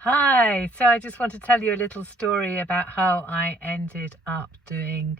Hi, so I just want to tell you a little story about how I ended up doing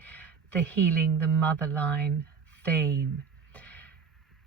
the Healing the Motherline theme.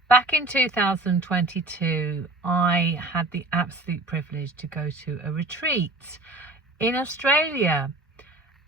Back in 2022, I had the absolute privilege to go to a retreat in Australia.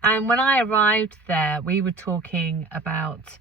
And when I arrived there, we were talking about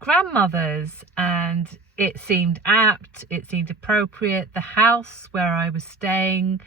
grandmothers, and it seemed apt, it seemed appropriate. The house where I was staying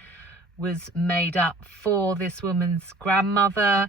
was made up for this woman's grandmother,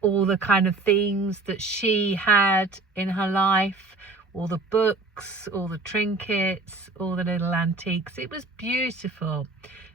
all the kind of themes that she had in her life, all the books, all the trinkets, all the little antiques. It was beautiful.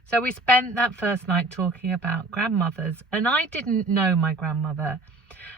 So we spent that first night talking about grandmothers, and I didn't know my grandmother.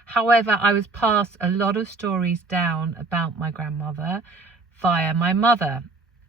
However, I was passed a lot of stories down about my grandmother via my mother,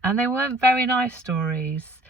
and they weren't very nice stories.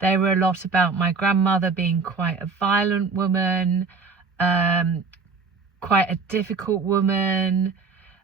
They were a lot about my grandmother being quite a violent woman, quite a difficult woman,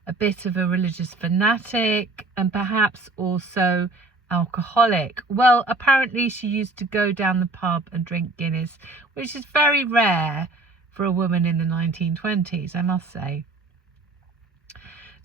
a bit of a religious fanatic, and perhaps also alcoholic. Well, apparently she used to go down the pub and drink Guinness, which is very rare for a woman in the 1920s, I must say.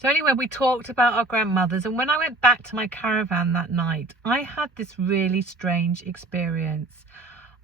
So anyway, we talked about our grandmothers, and when I went back to my caravan that night, I had this really strange experience.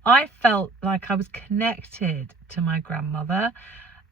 I felt like I was connected to my grandmother,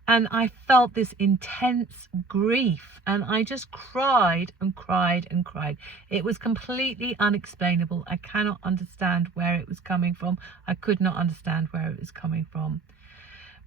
and I felt this intense grief, and I just cried and cried and cried. It was completely unexplainable. I cannot understand where it was coming from. I could not understand where it was coming from.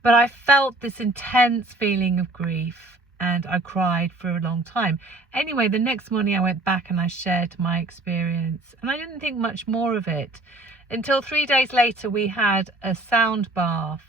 But I felt this intense feeling of grief, and I cried for a long time. Anyway, the next morning I went back and I shared my experience, and I didn't think much more of it until 3 days later we had a sound bath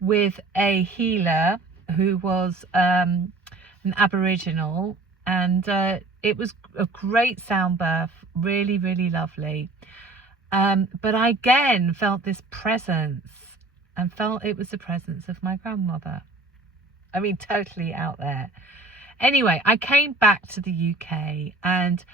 with a healer who was an Aboriginal, and it was a great sound bath, really, really lovely. But I again felt this presence, and felt it was the presence of my grandmother. I mean, totally out there. Anyway, I came back to the UK, and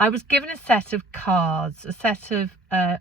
I was given a set of cards, a set of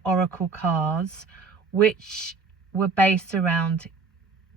oracle cards, which were based around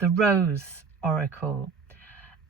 the Rose Oracle.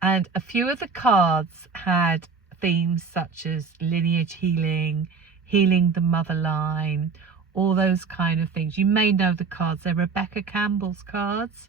And a few of the cards had themes such as lineage healing, healing the motherline, all those kind of things. You may know the cards. They're Rebecca Campbell's cards.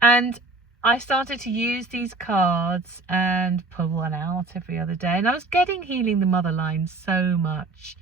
And I started to use these cards and pull one out every other day. And I was getting Healing the Motherline so much.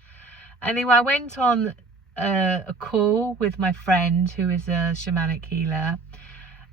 Anyway, I went on a call with my friend who is a shamanic healer.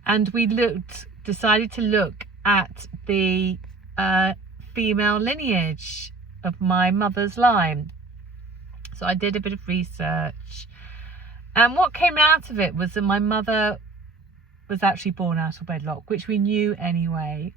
And we decided to look at the female lineage of my mother's line. So I did a bit of research, and what came out of it was that my mother was actually born out of wedlock, which we knew anyway,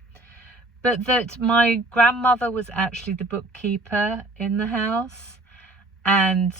but that my grandmother was actually the bookkeeper in the house, and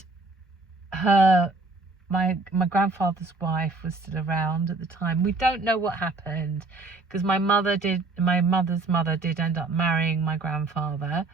my grandfather's wife was still around at the time. We don't know what happened, because my mother's mother did end up marrying my grandfather,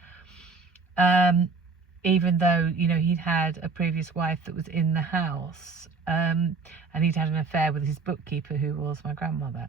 even though, you know, he'd had a previous wife that was in the house, and he'd had an affair with his bookkeeper, who was my grandmother.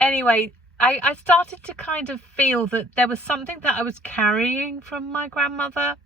Anyway, I started to kind of feel that there was something that I was carrying from my grandmother.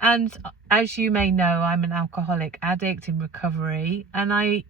And as you may know, I'm an alcoholic addict in recovery, and I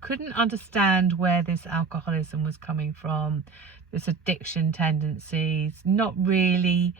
couldn't understand where this alcoholism was coming from, this addiction tendencies, not really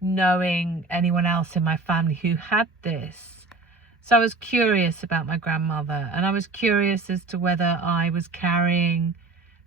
knowing anyone else in my family who had this. So I was curious about my grandmother, and I was curious as to whether I was carrying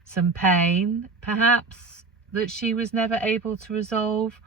some pain, perhaps, that she was never able to resolve,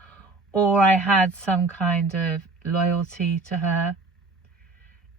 or I had some kind of loyalty to her.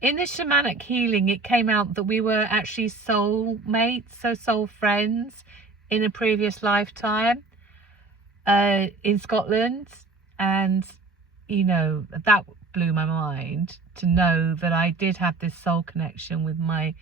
In the shamanic healing, it came out that we were actually soul mates, so soul friends in a previous lifetime in Scotland. And, you know, that blew my mind to know that I did have this soul connection with my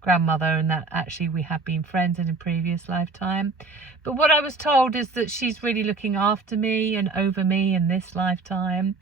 grandmother, and that actually we had been friends in a previous lifetime. But what I was told is that she's really looking after me and over me in this lifetime,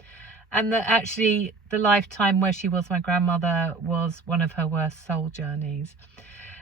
and that actually the lifetime where she was my grandmother was one of her worst soul journeys.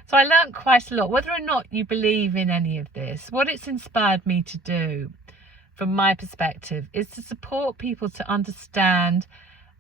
So I learned quite a lot. Whether or not you believe in any of this, what it's inspired me to do from my perspective is to support people to understand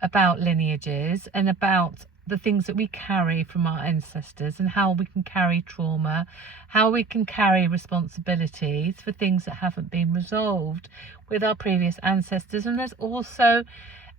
about lineages and about the things that we carry from our ancestors, and how we can carry trauma, how we can carry responsibilities for things that haven't been resolved with our previous ancestors. And there's also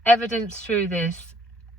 evidence through this,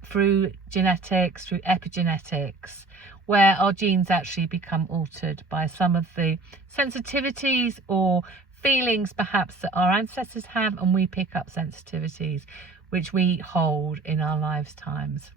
through genetics, through epigenetics, where our genes actually become altered by some of the sensitivities or feelings perhaps that our ancestors have, and we pick up sensitivities which we hold in our lifetimes.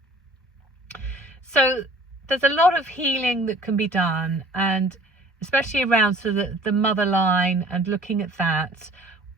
So there's a lot of healing that can be done, and especially around the mother line and looking at that.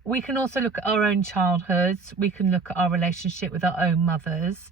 We can also look at our own childhoods. We can look at our relationship with our own mothers,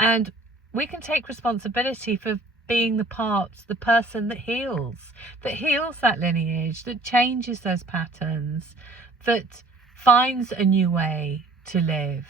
and we can take responsibility for being the person that heals that lineage, that changes those patterns, that finds a new way to live,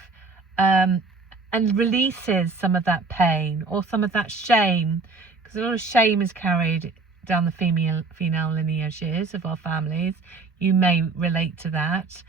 and releases some of that pain or some of that shame, because a lot of shame is carried down the female lineages of our families. You may relate to that,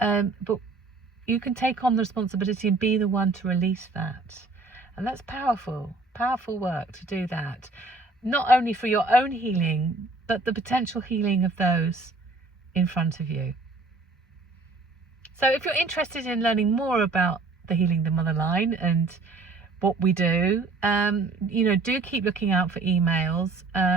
but you can take on the responsibility and be the one to release that. And that's powerful work to do that, not only for your own healing, but the potential healing of those in front of you. So if you're interested in learning more about the Healing the Motherline and what we do, do keep looking out for emails.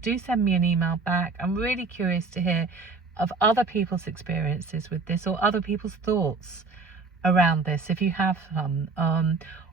Do send me an email back. I'm really curious to hear of other people's experiences with this, or other people's thoughts around this, if you have some,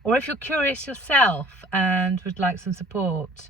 or if you're curious yourself and would like some support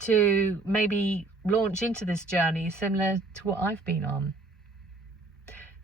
to maybe launch into this journey similar to what I've been on.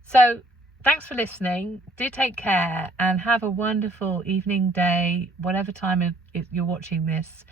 So thanks for listening. Do take care and have a wonderful evening, day, whatever time you're watching this,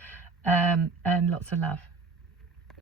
and lots of love.